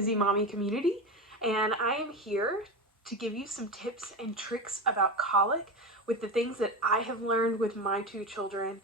Bizzie Mommy community, and I am here to give you some tips and tricks about colic with the things that I have learned with my two children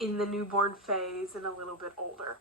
in the newborn phase and a little bit older.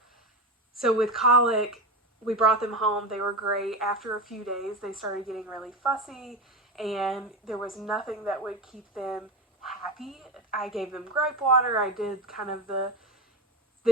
So with colic, we brought them home. They were great. After a few days, they started getting really fussy, and there was nothing that would keep them happy. I gave them gripe water. I did kind of the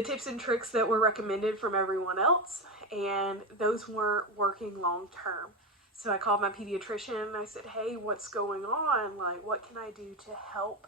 tips and tricks that were recommended from everyone else, and those weren't working long term. So I called my pediatrician and I said, hey, what's going on? Like, what can I do to help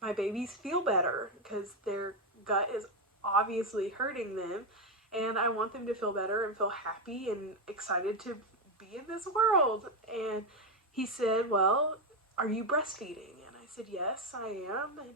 my babies feel better? Because their gut is obviously hurting them, and I want them to feel better and feel happy and excited to be in this world. And he said, well, are you breastfeeding? And I said, yes, I am. And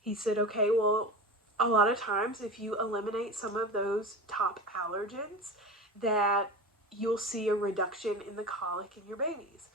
he said, okay, well, a lot of times if you eliminate some of those top allergens, that you'll see a reduction in the colic in your babies.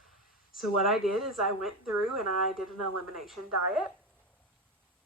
So what I did is I went through and I did an elimination diet,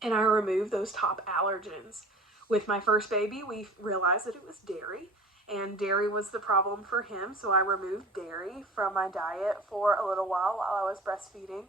and I removed those top allergens. With my first baby, we realized that it was dairy, and dairy was the problem for him, so I removed dairy from my diet for a little while I was breastfeeding.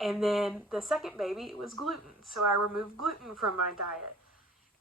And then the second baby, it was gluten, so I removed gluten from my diet.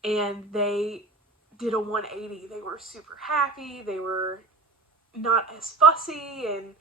And they did a 180. They were super happy, they were not as fussy, and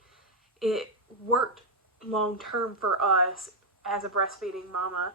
it worked long term for us as a breastfeeding mama.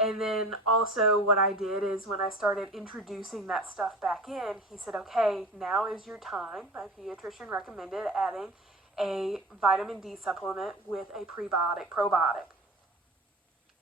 And then also what I did is when I started introducing that stuff back in, he said, okay, now is your time. My pediatrician recommended adding a vitamin D supplement with a probiotic.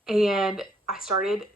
And I started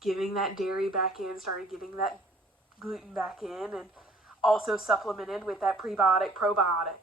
giving that dairy back in, started getting that gluten back in, and also supplemented with that probiotic.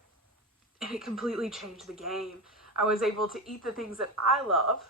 And it completely changed the game. I was able to eat the things that I love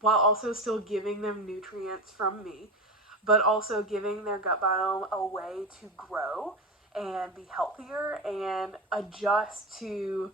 while also still giving them nutrients from me, but also giving their gut biome a way to grow and be healthier and adjust to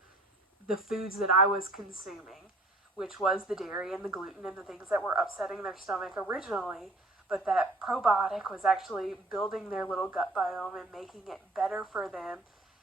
the foods that I was consuming, which was the dairy and the gluten and the things that were upsetting their stomach originally. But that probiotic was actually building their little gut biome and making it better for them,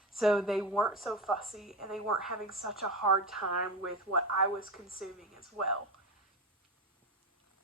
so they weren't so fussy and they weren't having such a hard time with what I was consuming as well.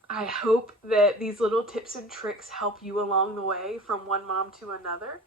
I hope that these little tips and tricks help you along the way from one mom to another.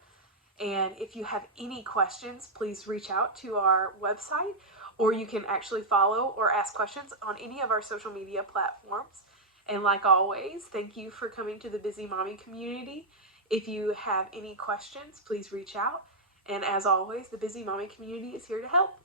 And if you have any questions, please reach out to our website, or you can actually follow or ask questions on any of our social media platforms. And like always, thank you for coming to the Bizzie Mommy community. If you have any questions, please reach out. And as always, the Bizzie Mommy community is here to help.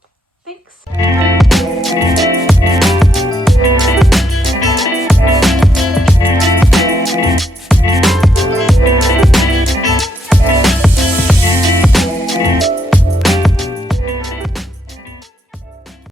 Thanks.